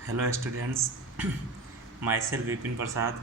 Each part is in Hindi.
Hello students, myself Vipin Prasad.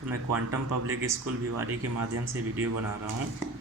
तो मैं क्वांटम पब्लिक स्कूल भिवाड़ी के माध्यम से वीडियो बना रहा हूँ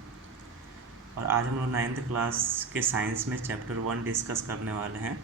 और आज हम लोग 9th क्लास के साइंस में चैप्टर 1 डिस्कस करने वाले हैं।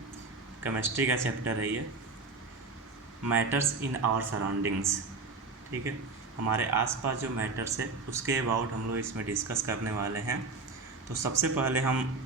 केमिस्ट्री का चैप्टर है ये, मैटर्स इन आवर सराउंडिंग्स। ठीक है, हमारे आसपास जो मैटर्स है उसके अबाउट हम लोग इसमें डिस्कस करने वाले हैं। तो सबसे पहले हम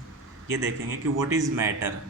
ये देखेंगे कि व्हाट इज़ मैटर,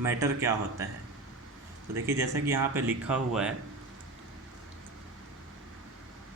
मैटर क्या होता है। तो देखिए, जैसा कि यहाँ पे लिखा हुआ है,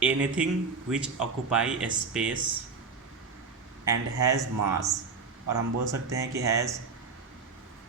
anything which occupy A space and has मास, और हम बोल सकते हैं कि has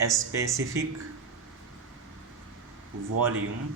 a specific volume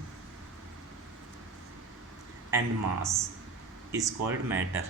and mass is called matter,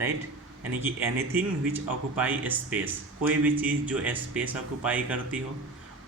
right. यानी कि anything which occupy A space, कोई भी चीज़ जो स्पेस ऑक्यूपाई करती हो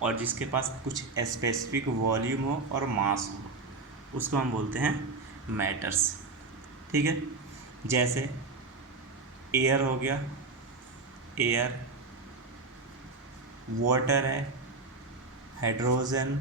और जिसके पास कुछ स्पेसिफिक वॉल्यूम हो और मास हो, उसको हम बोलते हैं मैटर्स। ठीक है, जैसे एयर हो गया, एयर, वाटर है, हाइड्रोजन,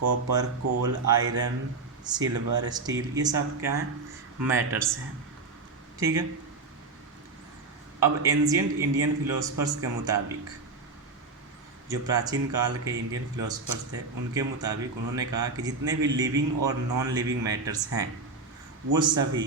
कॉपर, कोल, आयरन, सिल्वर, स्टील, ये सब क्या हैं, मैटर्स हैं। ठीक है, अब एंशिएंट इंडियन फिलोसफर्स के मुताबिक, जो प्राचीन काल के इंडियन फिलोसफर्स थे उनके मुताबिक उन्होंने कहा कि जितने भी लिविंग और नॉन लिविंग मैटर्स हैं वो सभी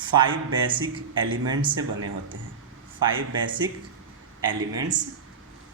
5 बेसिक एलिमेंट्स से बने होते हैं। 5 बेसिक एलिमेंट्स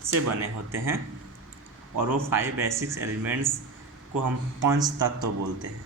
से बने होते हैं और वो 5 बेसिक एलिमेंट्स को हम पंच तत्व बोलते हैं।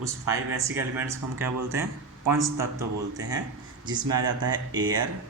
उस 5 बेसिक एलिमेंट्स को हम क्या बोलते हैं, पंच तत्व बोलते हैं, जिसमें आ जाता है air,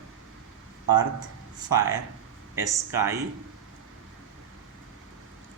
earth, fire, sky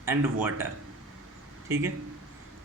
and water. ठीक है,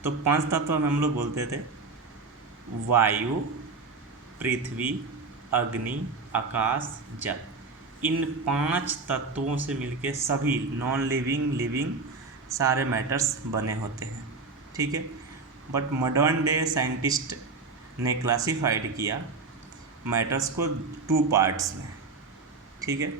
तो 5 तत्व में हम लोग बोलते थे वायु, पृथ्वी, अग्नि, आकाश, जल। इन 5 तत्वों से मिलके सभी नॉन लिविंग, लिविंग सारे मैटर्स बने होते हैं। ठीक है, बट मॉडर्न डे साइंटिस्ट ने क्लासिफाइड किया मैटर्स को 2 पार्ट्स में। ठीक है,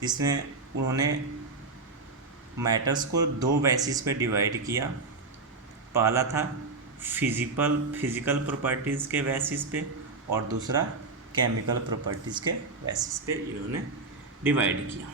जिसमें उन्होंने मैटर्स को 2 बेसिस पे डिवाइड किया। पहला था फिजिकल प्रॉपर्टीज़ के बेसिस पे और दूसरा केमिकल प्रॉपर्टीज़ के बेसिस पे इन्होंने डिवाइड किया।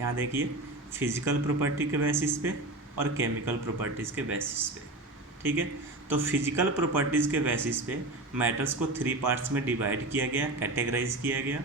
यहाँ देखिए, फिजिकल प्रॉपर्टी के बेसिस पे और केमिकल प्रॉपर्टीज़ के बेसिस पे। ठीक है, तो फिजिकल प्रॉपर्टीज़ के बेसिस पे मैटर्स को 3 पार्ट्स में डिवाइड किया गया, कैटेगराइज किया गया,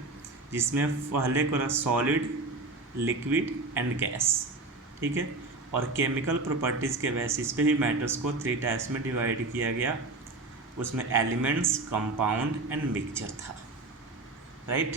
जिसमें पहले को रहा सॉलिड, लिक्विड एंड गैस। ठीक है, और केमिकल प्रॉपर्टीज़ के बेसिस पे भी मैटर्स को 3 टाइप्स में डिवाइड किया गया। उसमें एलिमेंट्स, कंपाउंड एंड मिक्सचर था, राइट।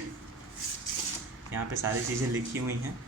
यहाँ पे सारी चीज़ें लिखी हुई हैं।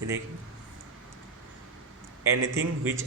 ये देखिए, anything which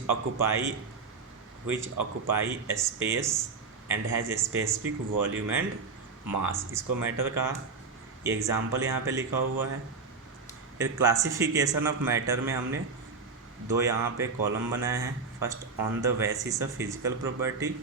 occupy A space and has a specific volume and mass, इसको मैटर कहा। ये एग्जाम्पल यहाँ पे लिखा हुआ है। फिर क्लासिफिकेशन ऑफ मैटर में हमने 2 यहाँ पे कॉलम बनाए हैं। First on the basis of physical property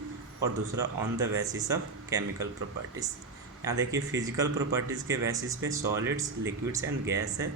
और दूसरा on the basis of chemical properties. यहाँ देखिए, फिजिकल प्रॉपर्टीज़ के बेसिस पे सॉलिड्स, लिक्विड्स एंड गैस है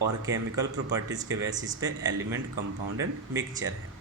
और केमिकल प्रॉपर्टीज़ के बेसिस पे एलिमेंट, कंपाउंड एंड मिक्सचर है।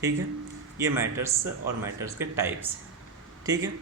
ठीक है, ये मैटर्स और मैटर्स के टाइप्स हैं। ठीक है,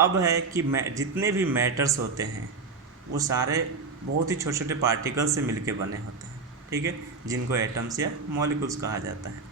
अब है कि जितने भी मैटर्स होते हैं वो सारे बहुत ही छोटे छोटे पार्टिकल्स से मिलके बने होते हैं। ठीक है, जिनको एटम्स या मॉलिक्यूल्स कहा जाता है।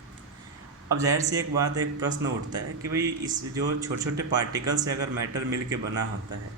अब जाहिर सी एक बात, एक प्रश्न उठता है कि भाई इस जो छोटे छोटे पार्टिकल्स से अगर मैटर मिलके बना होता है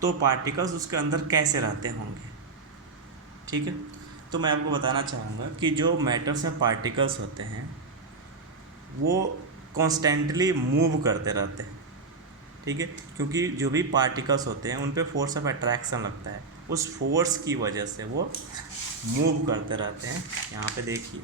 तो पार्टिकल्स उसके अंदर कैसे रहते होंगे। ठीक है, तो मैं आपको बताना चाहूँगा कि जो मैटर्स में पार्टिकल्स होते हैं वो कॉन्स्टेंटली मूव करते रहते हैं। ठीक है, क्योंकि जो भी पार्टिकल्स होते हैं उन पे फोर्स ऑफ अट्रैक्शन लगता है, उस फोर्स की वजह से वो मूव करते रहते हैं। यहाँ पे देखिए,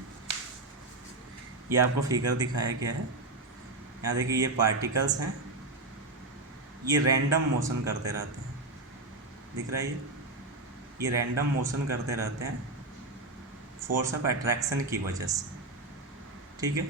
ये आपको फिगर दिखाया गया है। यहाँ देखिए, ये पार्टिकल्स हैं, ये रैंडम मोशन करते रहते हैं, दिख रहा है ये रैंडम मोशन करते रहते हैं फोर्स ऑफ अट्रैक्शन की वजह से। ठीक है,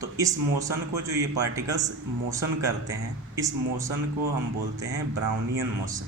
तो इस मोशन को, जो ये पार्टिकल्स मोशन करते हैं, इस मोशन को हम बोलते हैं ब्राउनियन मोशन,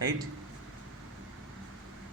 राइट।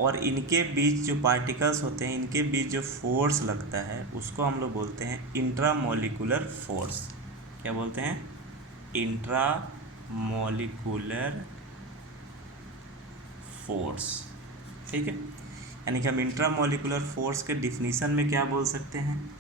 और इनके बीच जो पार्टिकल्स होते हैं, इनके बीच जो फोर्स लगता है उसको हम लोग बोलते हैं इंट्रामोलिकुलर फोर्स। क्या बोलते हैं? इंट्रामोलिकुलर फोर्स, ठीक है। यानी कि हम इंट्रामोलिकुलर फोर्स के डिफिनीशन में क्या बोल सकते हैं?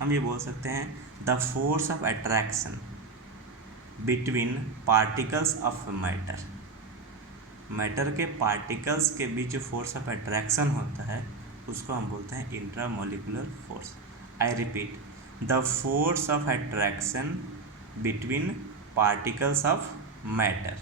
हम ये बोल सकते हैं the force of attraction between particles of matter. Matter के पार्टिकल्स के बीच जो फोर्स ऑफ अट्रैक्शन होता है उसको हम बोलते हैं intramolecular force. I repeat, the force of attraction between particles of matter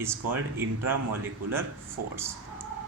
is called intramolecular force,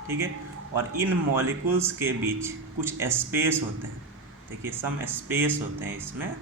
ठीक है। और इन मॉलिक्यूल्स के बीच कुछ स्पेस होते हैं, देखिए सम स्पेस होते हैं इसमें,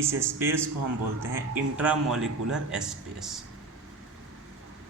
इस स्पेस को हम बोलते हैं इंट्रामोलिकुलर स्पेस।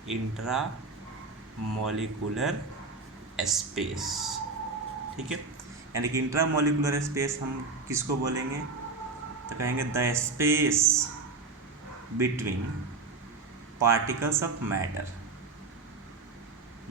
इंट्रामोलिकुलर स्पेस, ठीक है। यानी कि इंट्रामोलिकुलर स्पेस हम किसको बोलेंगे? तो कहेंगे the space between particles of matter.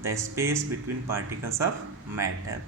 The space between particles of matter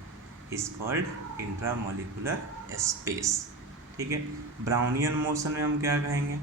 is called intramolecular space, ठीक है। ब्राउनियन मोशन में हम क्या कहेंगे?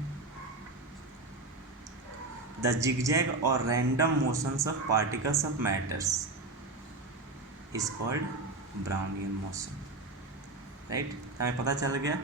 द जिगजैग और random motions of particles of matters is called Brownian motion, right. तो हमें पता चल गया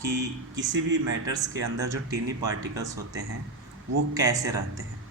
कि किसी भी मैटर्स के अंदर जो टीनी पार्टिकल्स होते हैं वो कैसे रहते हैं।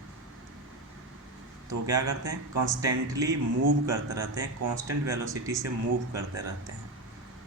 तो क्या करते हैं? कॉन्स्टेंटली मूव करते रहते हैं, कांस्टेंट वेलोसिटी से मूव करते रहते हैं,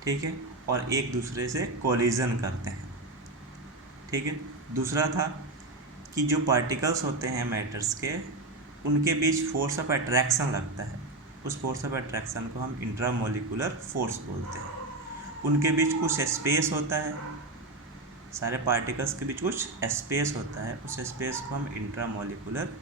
ठीक है। और एक दूसरे से कोलिजन करते हैं, ठीक है। दूसरा था कि जो पार्टिकल्स होते हैं मैटर्स के, उनके बीच फोर्स ऑफ अट्रैक्शन लगता है, उस फोर्स ऑफ अट्रैक्शन को हम इंट्रामोलिकुलर फोर्स बोलते हैं। उनके बीच कुछ स्पेस होता है, सारे पार्टिकल्स के बीच कुछ स्पेस होता है, उस स्पेस को हम इंट्रामोलिकुलर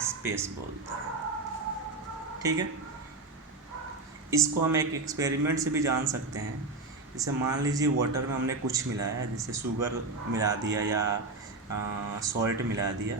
स्पेस बोलते हैं, ठीक है। इसको हम एक एक्सपेरिमेंट से भी जान सकते हैं। जैसे मान लीजिए वाटर में हमने कुछ मिलाया, जैसे शुगर मिला दिया या सॉल्ट मिला दिया,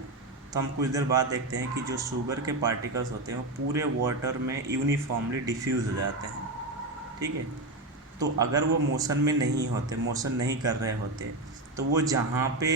तो हम कुछ देर बाद देखते हैं कि जो शुगर के पार्टिकल्स होते हैं वो पूरे वाटर में यूनिफॉर्मली डिफ्यूज़ हो जाते हैं, ठीक है। तो अगर वो मोशन में नहीं होते, मोशन नहीं कर रहे होते, तो वो जहाँ पे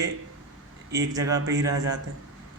एक जगह पे ही रह जाते,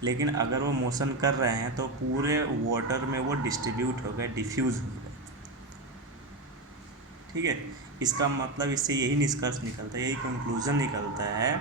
लेकिन अगर वो मोशन कर रहे हैं तो पूरे वाटर में वो डिस्ट्रीब्यूट हो गए, डिफ्यूज़ हो गए, ठीक है। इसका मतलब इससे यही निष्कर्ष निकलता है, यही कंक्लूज़न निकलता है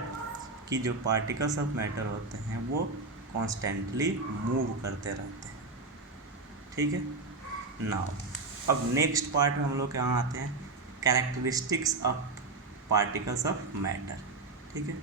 कि जो पार्टिकल्स ऑफ मैटर होते हैं वो कॉन्स्टेंटली मूव करते रहते हैं, ठीक है। नाउ अब नेक्स्ट पार्ट में हम लोग यहाँ आते हैं, characteristics of particles of matter, ठीक है।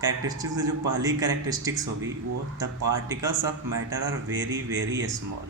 कैरेक्टरिस्टिक्स से जो पहली कैरेक्टरिस्टिक्स होगी वो the particles of matter are very very small,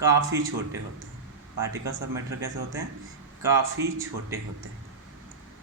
काफ़ी छोटे होते हैं। पार्टिकल्स ऑफ मैटर कैसे होते हैं? काफ़ी छोटे होते हैं,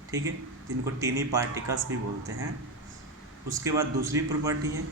ठीक है, जिनको टीनी पार्टिकल्स भी बोलते हैं। उसके बाद दूसरी प्रॉपर्टी है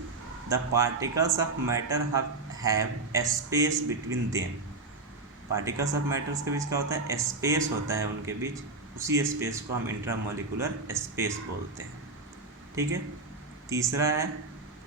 the particles of matter have a space between them. Particles of matters के बीच क्या होता है? स्पेस होता है उनके बीच, उसी स्पेस को हम इंट्रामोलिकुलर स्पेस बोलते हैं, ठीक है। तीसरा है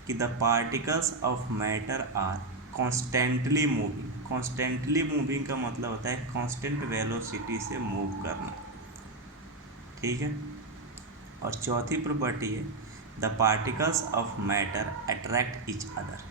कि the particles of matter are constantly moving. Constantly moving का मतलब होता है कांस्टेंट वेलोसिटी से मूव करना, ठीक है। और चौथी प्रॉपर्टी है the particles of matter attract each other.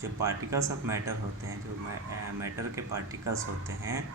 जो पार्टिकल्स ऑफ मैटर होते हैं, जो मैटर के पार्टिकल्स होते हैं,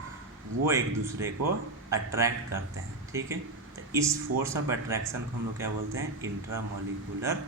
वो एक दूसरे को अट्रैक्ट करते हैं, ठीक है। तो इस फोर्स ऑफ अट्रैक्शन को हम लोग क्या बोलते हैं? Intramolecular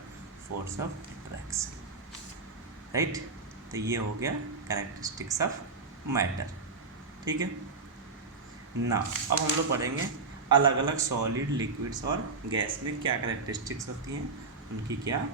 force of attraction, right. तो ये हो गया कैरेक्टरिस्टिक्स ऑफ मैटर, ठीक है ना। अब हम लोग पढ़ेंगे अलग अलग सॉलिड, लिक्विड्स और गैस में क्या कैरेक्टरिस्टिक्स होती हैं, उनकी क्या।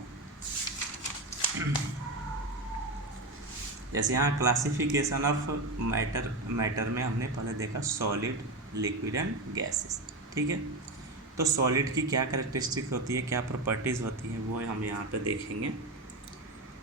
जैसे यहाँ क्लासिफिकेशन ऑफ मैटर में हमने पहले देखा सॉलिड, लिक्विड एंड गैसेस, ठीक है। तो सॉलिड की क्या कैरेक्टरिस्टिक्स होती है, क्या प्रॉपर्टीज़ होती हैं, वो हम यहाँ पे देखेंगे।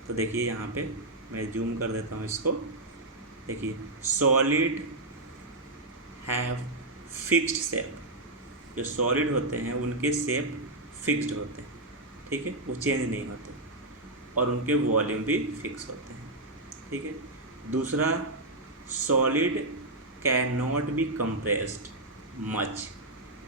तो देखिए यहाँ पे मैं जूम कर देता हूँ इसको। देखिए सॉलिड हैव फिक्स्ड शेप। जो सॉलिड होते हैं उनके शेप फिक्स्ड होते हैं, ठीक है, वो चेंज नहीं होते, और उनके वॉल्यूम भी फिक्स होते हैं, ठीक है। दूसरा, solid can not be compressed much,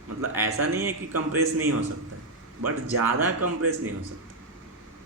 मतलब ऐसा नहीं है कि कंप्रेस नहीं हो सकता है, बट ज़्यादा कंप्रेस नहीं हो सकता,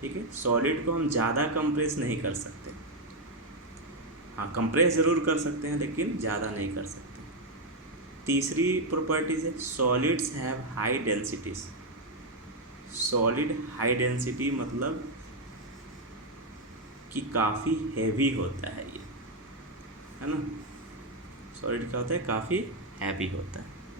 ठीक है। सॉलिड को हम ज़्यादा कंप्रेस नहीं कर सकते, हाँ कंप्रेस ज़रूर कर सकते हैं लेकिन ज़्यादा नहीं कर सकते। तीसरी प्रॉपर्टीज है, solids have high densities. Solid high density मतलब कि काफ़ी हैवी होता है ये, है ना। सॉलिड क्या होता है, काफ़ी हैवी होता है।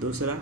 दूसरा,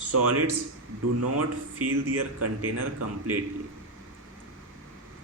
solids do not fill their container completely.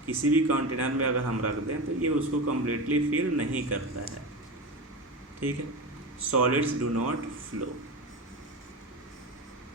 किसी भी कंटेनर में अगर हम रख दें तो ये उसको कम्प्लीटली फिल नहीं करता है, ठीक है। सॉलिड्स डू नॉट फ्लो,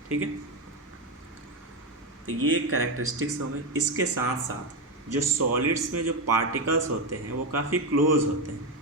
ठीक है। तो ये कैरेक्टरिस्टिक्स हो गए। इसके साथ साथ जो सॉलिड्स में जो पार्टिकल्स होते हैं वो काफ़ी क्लोज होते हैं,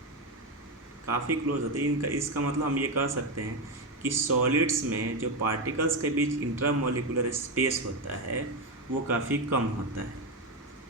काफ़ी क्लोज होते हैं। इनका इसका मतलब हम ये कह सकते हैं कि सॉलिड्स में जो पार्टिकल्स के बीच इंट्रामोलिकुलर स्पेस होता है वो काफ़ी कम होता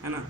है ना।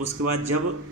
उसके बाद जब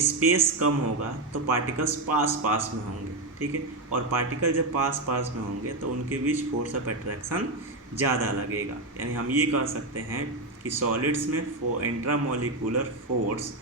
स्पेस कम होगा तो पार्टिकल्स पास पास में होंगे, ठीक है, और पार्टिकल जब पास पास में होंगे तो उनके बीच फोर्स ऑफ अट्रैक्शन ज़्यादा लगेगा। यानी हम ये कह सकते हैं कि सॉलिड्स में इंट्रामोलिकुलर फोर्स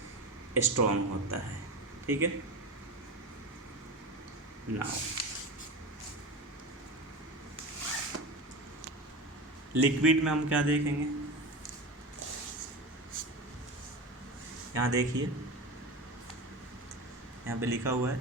स्ट्रॉन्ग होता है, ठीक है। नाउ लिक्विड में हम क्या देखेंगे, यहाँ देखिए, यहाँ पे लिखा हुआ है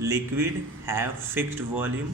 liquid have fixed volume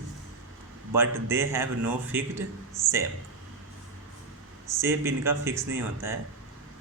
but they have no fixed shape. Shape इनका फिक्स नहीं होता है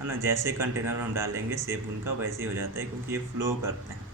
ना, जैसे कंटेनर में हम डालेंगे शेप उनका वैसे ही हो जाता है क्योंकि ये फ्लो करते हैं,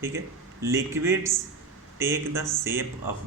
ठीक है। Liquids take the shape of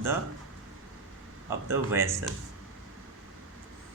the vessel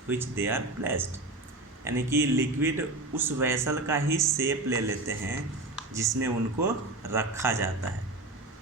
which they are placed. यानी कि लिक्विड उस वेसल का ही शेप ले लेते हैं जिसमें उनको रखा जाता है।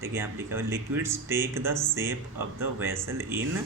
देखिए यहाँ लिखा हुआ liquids take the shape of the vessel in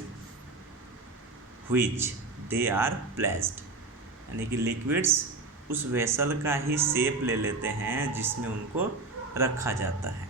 which they are placed. यानी कि लिक्विड्स उस वेसल का ही शेप ले लेते हैं जिसमें उनको रखा जाता है,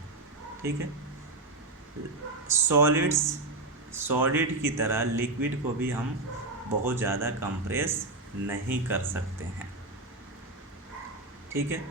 ठीक है। सॉलिड की तरह लिक्विड को भी हम बहुत ज़्यादा कंप्रेस नहीं कर सकते हैं, ठीक है।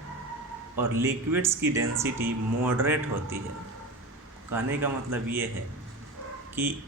और लिक्विड्स की डेंसिटी मॉडरेट होती है। कहने का मतलब ये है कि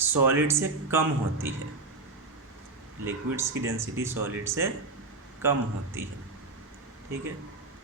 सॉलिड से कम होती है, लिक्विड्स की डेंसिटी सॉलिड से कम होती है, ठीक है।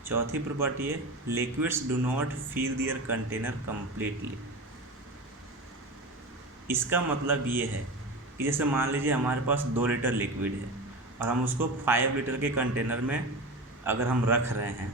चौथी प्रॉपर्टी है liquids do not fill their container completely. इसका मतलब ये है कि जैसे मान लीजिए हमारे पास 2 लीटर लिक्विड है और हम उसको 5 लीटर के कंटेनर में अगर हम रख रहे हैं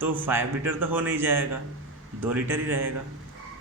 तो 5 लीटर तो हो नहीं जाएगा, 2 लीटर ही रहेगा।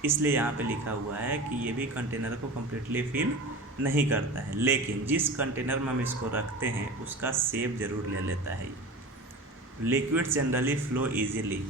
इसलिए यहाँ पे लिखा हुआ है कि ये भी कंटेनर को कम्प्लीटली फिल नहीं करता है, लेकिन जिस कंटेनर में हम इसको रखते हैं उसका शेप ज़रूर ले लेता है। Liquids generally flow easily,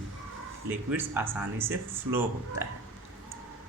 liquids आसानी से फ्लो होता है,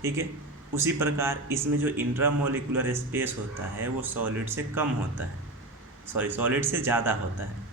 ठीक है। उसी प्रकार इसमें जो इंट्रामोलिकुलर स्पेस होता है वो सॉलिड से कम होता है, सॉलिड से ज़्यादा होता है।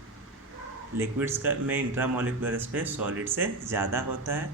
लिक्विड्स का में इंट्रामोलिकुलर स्पेस सॉलिड से ज़्यादा होता है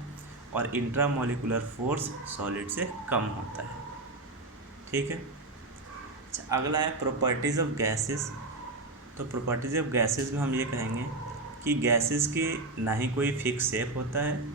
और इंट्रामोलिकुलर फोर्स सॉलिड से कम होता है, ठीक है। अच्छा, अगला है प्रॉपर्टीज़ ऑफ गैसेस। तो प्रॉपर्टीज़ ऑफ गैसेस में हम ये कहेंगे कि गैसेस की ना ही कोई फिक्स शेप होता है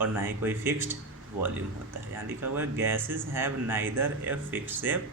और ना ही कोई फिक्स्ड वॉल्यूम होता है। यहाँ लिखा हुआ है gases have neither a fixed shape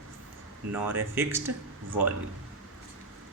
nor a fixed volume,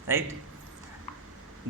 right.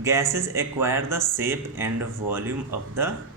Gases acquire the shape and volume of the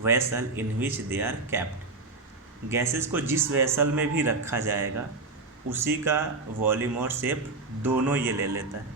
vessel in which they are kept. Gases को जिस वेसल में भी रखा जाएगा उसी का वॉल्यूम और शेप दोनों ये ले लेता है।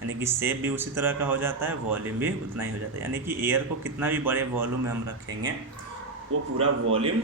यानी कि शेप भी उसी तरह का हो जाता है, वॉल्यूम भी उतना ही हो जाता है। यानी कि एयर को कितना भी बड़े वॉल्यूम में हम रखेंगे वो पूरा वॉल्यूम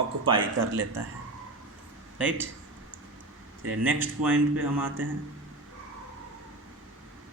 ऑक्युपाई कर लेता है, राइट। चलिए नेक्स्ट पॉइंट पे हम आते हैं।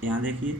यहाँ देखिए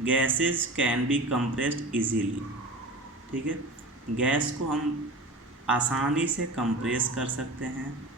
gases can be compressed easily, ठीक है। गैस को हम आसानी से कंप्रेस कर सकते हैं।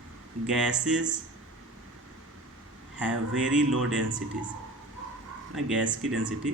Gases have very low densities ना, गैस की डेंसिटी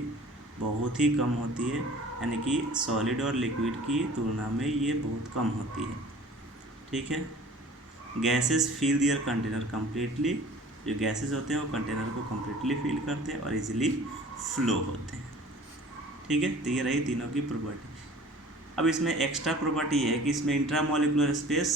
बहुत ही कम होती है, यानी कि सॉलिड और लिक्विड की तुलना में ये बहुत कम होती है। ठीक है, gases fill their container completely, जो गैसेस होते हैं वो कंटेनर को कम्प्लीटली फिल करते हैं और इजीली फ्लो होते हैं। ठीक है, तो ये रही तीनों की प्रॉपर्टी। अब इसमें एक्स्ट्रा प्रॉपर्टी है कि इसमें इंट्रामोलिकुलर स्पेस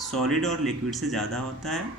सॉलिड और लिक्विड से ज़्यादा होता है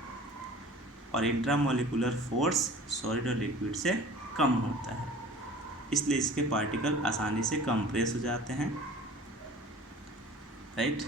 और इंट्रामोलिकुलर फोर्स सॉलिड और लिक्विड से कम होता है, इसलिए इसके पार्टिकल आसानी से कंप्रेस हो जाते हैं। राइट,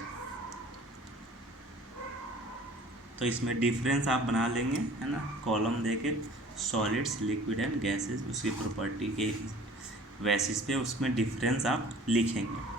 तो इसमें डिफरेंस आप बना लेंगे, है ना, कॉलम देके सॉलिड्स, लिक्विड एंड गैसेस, उसकी प्रॉपर्टी के बेसिस पे उसमें डिफरेंस आप लिखेंगे।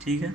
ठीक है,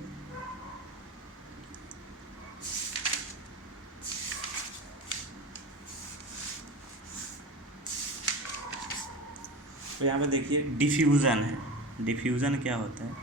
तो यहाँ पे देखिए डिफ्यूज़न है। डिफ्यूज़न क्या होता है,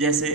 जैसे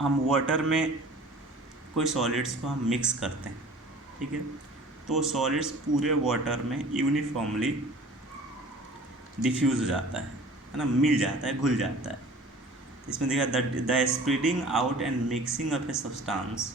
हम वाटर में कोई सॉलिड्स को हम मिक्स करते हैं, ठीक है, तो सॉलिड्स पूरे वाटर में यूनिफॉर्मली डिफ्यूज़ हो जाता है ना, मिल जाता है, घुल जाता है। इसमें देखा the spreading out and mixing of a substance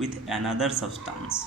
with another substance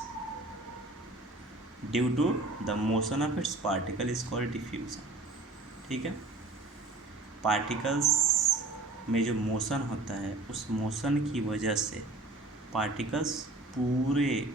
due to the motion of its particle is called diffusion. ठीक है, पार्टिकल्स में जो मोशन होता है उस मोशन की वजह से पार्टिकल्स पूरे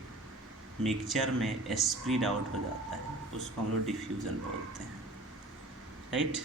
मिक्सचर में स्प्रेड आउट हो जाता है, उसको हम लोग डिफ्यूजन बोलते हैं। राइट,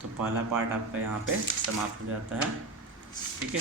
तो पहला पार्ट आपका यहाँ पे समाप्त हो जाता है। ठीक है,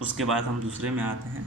उसके बाद हम दूसरे में आते हैं।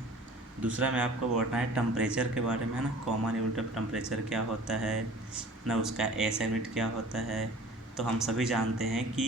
दूसरा में आपको बताना है टेम्परेचर के बारे में, है ना, कॉमन यूनिट ऑफ टेम्परेचर क्या होता है ना, उसका एस यूनिट क्या होता है। तो हम सभी जानते हैं कि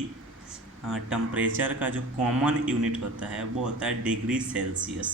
टेम्परेचर का जो कॉमन यूनिट होता है वो होता है डिग्री सेल्सियस।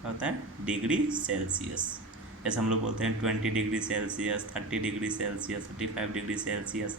क्या होता है? Degree Celsius. जैसे हम लोग बोलते हैं 20 degree Celsius, 30 degree Celsius, 35 degree Celsius.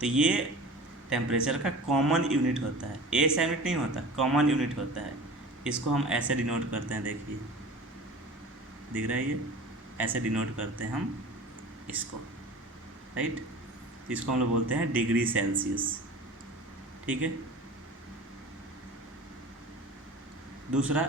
तो ये टेम्परेचर का कॉमन यूनिट होता है, एस यूनिट नहीं होता, कॉमन यूनिट होता है। इसको हम ऐसे डिनोट करते हैं, देखिए दिख रहा है, ये ऐसे डिनोट करते हैं हम इसको। राइट, इसको हम लोग बोलते हैं डिग्री सेल्सियस। ठीक है, दूसरा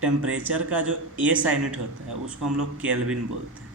टेम्परेचर का जो एस यूनिट होता है उसको हम लोग केल्विन बोलते हैं।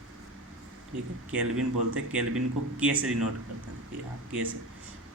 ठीक है, केल्विन बोलते हैं, केल्विन को के से डिनोट करते हैं, यहाँ के से।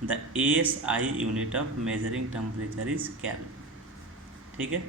The S I unit of measuring temperature is kelvin. ठीक है,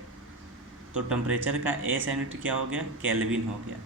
तो टेम्परेचर का एस यूनिट क्या हो गया? केल्विन हो गया।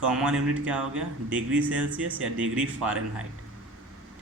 कॉमन यूनिट क्या हो गया? डिग्री सेल्सियस या डिग्री फ़ारेनहाइट।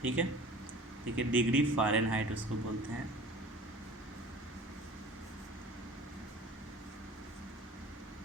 ठीक है, ठीक है, डिग्री फ़ारेनहाइट उसको बोलते हैं।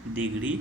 Degree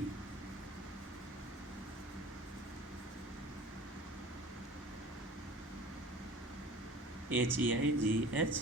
HEIGHT।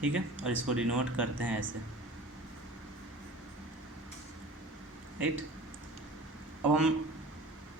ठीक है, और इसको डिनोट करते हैं ऐसे। राइट, अब हम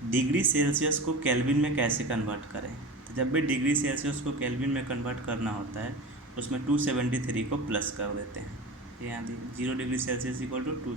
डिग्री सेल्सियस को केल्विन में कैसे कन्वर्ट करें? तो जब भी डिग्री सेल्सियस को केल्विन में कन्वर्ट करना होता है उसमें 273 को प्लस कर देते हैं। यहाँ 0 degree Celsius equal to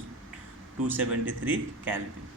273 Kelvin.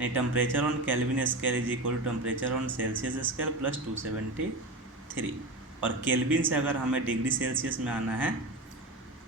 नहीं, temperature on Kelvin scale is equal to temperature on Celsius scale plus 273। और केल्विन से अगर हमें डिग्री सेल्सियस में आना है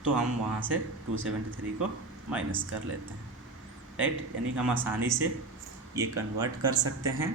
तो हम वहाँ से 273 को माइनस कर लेते हैं। राइट, यानी हम आसानी से ये कन्वर्ट कर सकते हैं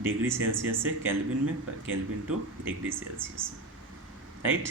डिग्री सेल्सियस से केल्विन में, kelvin two degree Celsius. Right,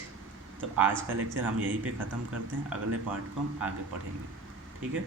तो आज का लेक्चर हम यहीं पे ख़त्म करते हैं, अगले पार्ट को हम आगे पढ़ेंगे। ठीक है,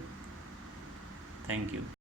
थैंक यू।